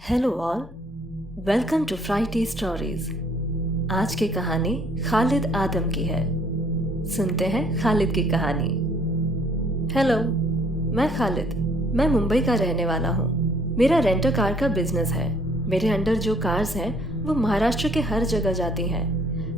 Hello all, welcome to Friday stories. आज की कहानी खालिद आदम की है। सुनते हैं खालिद की कहानी। हेलो, मैं खालिद। मैं मुंबई का रहने वाला हूँ। मेरा रेंटर कार का बिजनेस है। मेरे अंडर जो कार्स हैं वो महाराष्ट्र के हर जगह जाती हैं।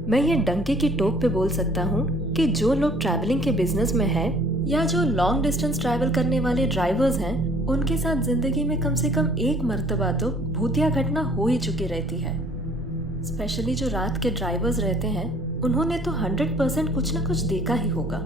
मैं ये डंके की टोक पे बोल सकता हूँ कि जो लोग ट्रैवलिंग के बिजनेस में हैं या जो लॉन्ग डिस्टेंस ट्रैवल करने वाले ड्राइवर्स हैं, उनके साथ जिंदगी में कम से कम एक मर्तबा तो भूतिया घटना हो ही चुकी रहती है। स्पेशली जो रात के ड्राइवर्स रहते हैं, उन्होंने तो 100% कुछ ना कुछ देखा ही होगा।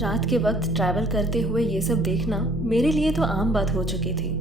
रात के वक्त ट्रैवल करते हुए ये सब देखना मेरे लिए तो आम बात हो चुकी थी।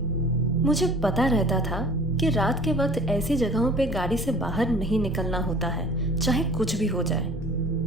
मुझे पता रहता था कि रात के वक्त ऐसी जगहों पे गाड़ी से बाहर नहीं निकलना होता है, चाहे कुछ भी हो जाए।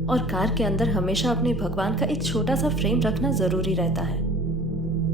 और कार के अंदर हमेशा अपने भगवान का एक छोटा सा फ्रेम रखना जरूरी रहता है।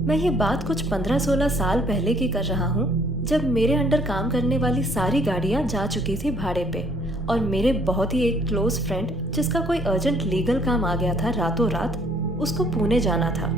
मैं ये बात कुछ 15-16 साल पहले की कर रहा हूँ, जब मेरे अंडर काम करने वाली सारी गाड़ियाँ जा चुकी थी भाड़े पे, और मेरे बहुत ही एक क्लोज फ्रेंड, जिसका कोई अर्जेंट लीगल काम आ गया था रातों रात, उसको पुणे जाना था।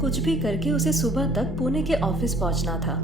कुछ भी करके उसे सुबह तक पुणे के ऑफिस पहुँचना था।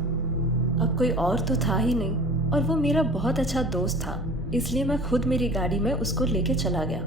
अब कोई और तो था ही नहीं, और वो मेरा बहुत अच्छा दोस्त था, इसलिए मैं खुद मेरी गाड़ी में उसको लेके चला गया।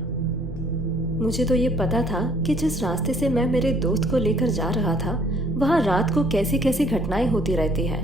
मुझे तो ये पता था कि जिस रास्ते से मैं मेरे दोस्त को लेकर जा रहा था, वहाँ रात को कैसी कैसी घटनाएं होती रहती हैं।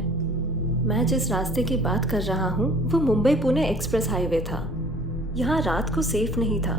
मैं जिस रास्ते की बात कर रहा हूँ वो मुंबई पुणे एक्सप्रेस हाईवे था। यहाँ रात को सेफ नहीं था,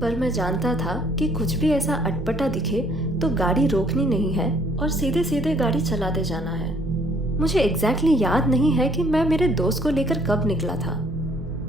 पर मैं जानता था कि कुछ भी ऐसा अटपटा दिखे तो गाड़ी रोकनी नहीं है और सीधे सीधे गाड़ी चलाते जाना है। मुझे एग्जैक्टली याद नहीं है कि मैं मेरे दोस्त को लेकर कब निकला था,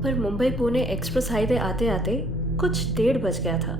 पर मुंबई पुणे एक्सप्रेस हाईवे आते आते कुछ 1:30 बज गया था।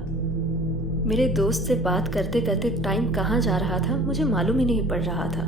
मेरे दोस्त से बात करते करते टाइम कहाँ जा रहा था मुझे मालूम ही नहीं पड़ रहा था।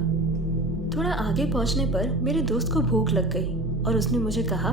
थोड़ा आगे पहुँचने पर मेरे दोस्त को भूख लग गई और उसने मुझे कहा,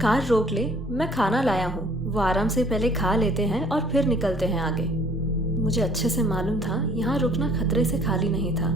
कार रोक ले, मैं खाना लाया हूँ, वो आराम से पहले खा लेते हैं और फिर निकलते हैं आगे। मुझे अच्छे से मालूम था यहाँ रुकना खतरे से खाली नहीं था,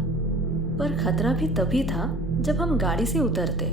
पर खतरा भी तभी था जब हम गाड़ी से उतरते।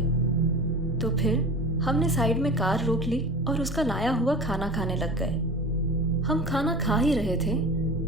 तो फिर हमने साइड में कार रोक ली और उसका लाया हुआ खाना खाने लग गए। हम खाना खा ही रहे थे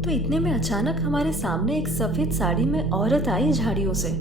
तो इतने में अचानक हमारे सामने एक सफेद साड़ी में औरत आई झाड़ियों से।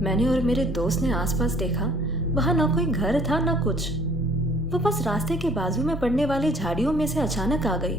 मैंने और मेरे दोस्त ने आसपास देखा, वहां ना कोई घर था ना कुछ। वो बस रास्ते के बाजू में पड़ने वाली झाड़ियों में से अचानक आ गई।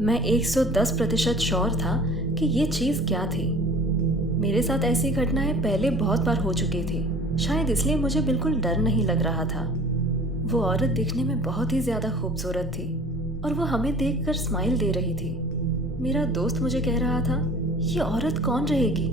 मैं 110% श्योर था कि ये चीज क्या थी। मेरे साथ ऐसी घटनाएं पहले बहुत बार हो चुकी थी, शायद इसलिए मुझे बिल्कुल डर नहीं लग रहा था। वो औरत दिखने में बहुत ही ज्यादा खूबसूरत थी और वो हमें देखकर स्माइल दे रही थी। मेरा दोस्त मुझे कह रहा था, ये औरत कौन रहेगी,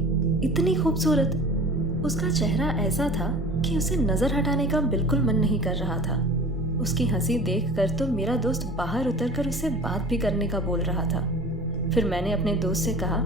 इतनी खूबसूरत। उसका चेहरा ऐसा था कि उसे नजर हटाने का बिल्कुल मन नहीं कर रहा था। उसकी हंसी देखकर तो मेरा दोस्त बाहर उतरकर उससे बात भी करने का बोल रहा था। फिर मैंने अपने दोस्त से कहा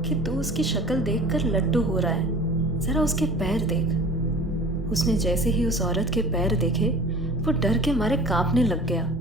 कि तू उसकी शक्ल देखकर लट्टू हो रहा है, जरा उसके पैर देख। उसने जैसे ही उस औरत के पैर देखे, वो डर के मारे कांपने लग गया।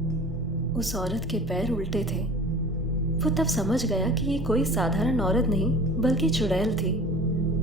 उस औरत के पैर उल्टे थे। वो तब समझ गया कि ये कोई साधारण औरत नहीं बल्कि चुड़ैल थी।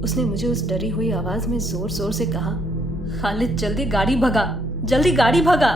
उसने मुझे उस डरी हुई आवाज में जोर जोर से कहा, खालिद जल्दी गाड़ी भगा, जल्दी गाड़ी भगा।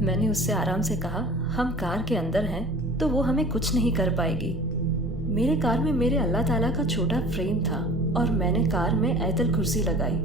मैंने उससे आराम से कहा, हम कार के अंदर हैं तो वो हमें कुछ नहीं कर पाएगी। मेरे कार में मेरे अल्लाह ताला का छोटा फ्रेम था और मैंने कार में ऐतल कुर्सी लगाई।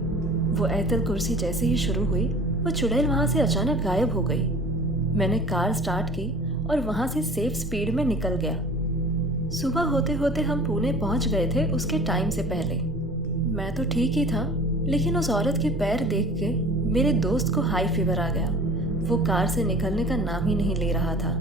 वो ऐतल कुर्सी जैसे ही शुरू हुई, वो चुड़ैल वहां से अचानक गायब हो गई। मैंने कार स्टार्ट की और वहां से सेफ स्पीड में निकल गया। सुबह होते होते हम पुणे पहुंच गए थे उसके टाइम से पहले। मैं तो ठीक ही था, लेकिन उस औरत के पैर देख के मेरे दोस्त को हाई फीवर आ गया। वो कार से निकलने का नाम ही नहीं ले रहा था।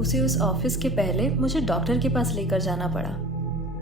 उसे उस ऑफिस के पहले मुझे डॉक्टर के पास लेकर जाना पड़ा।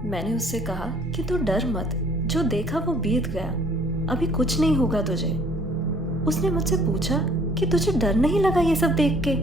मैंने उससे कहा कि तू डर मत, जो देखा वो बीत गया, अभी कुछ नहीं होगा तुझे। उसने मुझसे पूछा कि तुझे डर नहीं लगा ये सब देख के?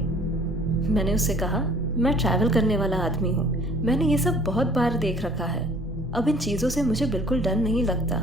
मैंने उससे कहा, मैं ट्रैवल करने वाला आदमी हूँ, मैंने ये सब बहुत बार देख रखा है, अब इन चीज़ों से मुझे बिल्कुल डर नहीं लगता।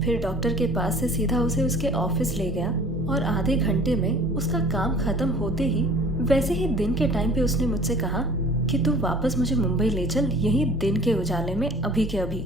फिर डॉक्टर के पास से सीधा उसे उसके ऑफिस ले गया और आधे घंटे में उसका काम खत्म होते ही वैसे ही दिन के टाइम पे उसने मुझसे कहा कि तू वापस मुझे मुंबई ले चल, यही दिन के उजाले में अभी के अभी।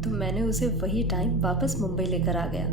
तो मैंने उसे वही टाइम वापस मुंबई लेकर आ गया।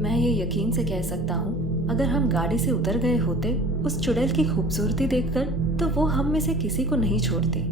मैं ये यकीन से कह सकता हूँ, अगर हम गाड़ी से उतर गए होते उस चुड़ैल की खूबसूरती देखकर, तो वो हम में से किसी को नहीं छोड़ती।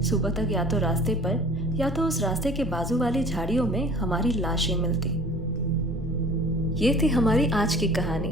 सुबह तक या तो रास्ते पर या तो उस रास्ते के बाजू वाली झाड़ियों में हमारी लाशें मिलती। ये थी हमारी आज की कहानी।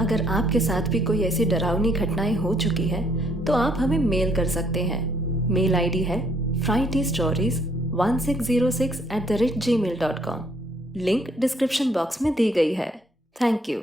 अगर आपके साथ भी कोई ऐसी डरावनी घटनाएं हो चुकी है तो आप हमें मेल कर सकते हैं। मेल आईडी है frightstories1606@gmail.com। लिंक डिस्क्रिप्शन बॉक्स में दी गई है। Thank you.